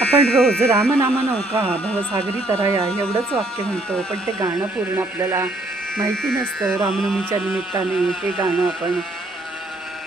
आपण रोज रामनाम नौका भवसागरी तराया एवढंच वाक्य म्हणतो, पण ते गाणं पूर्ण आपल्याला माहिती नसतं. रामनवमीच्या निमित्ताने हे गाणं आपण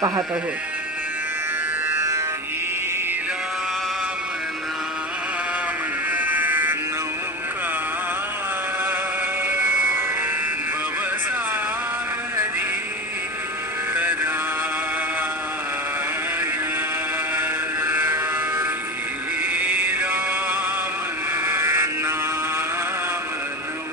पाहत आहोत.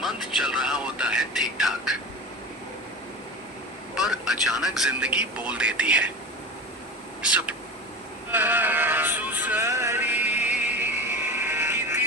मंथ चल रहा होता है ठीक ठाक, पर अचानक जिंदगी बोल देती है सब सुसरी किती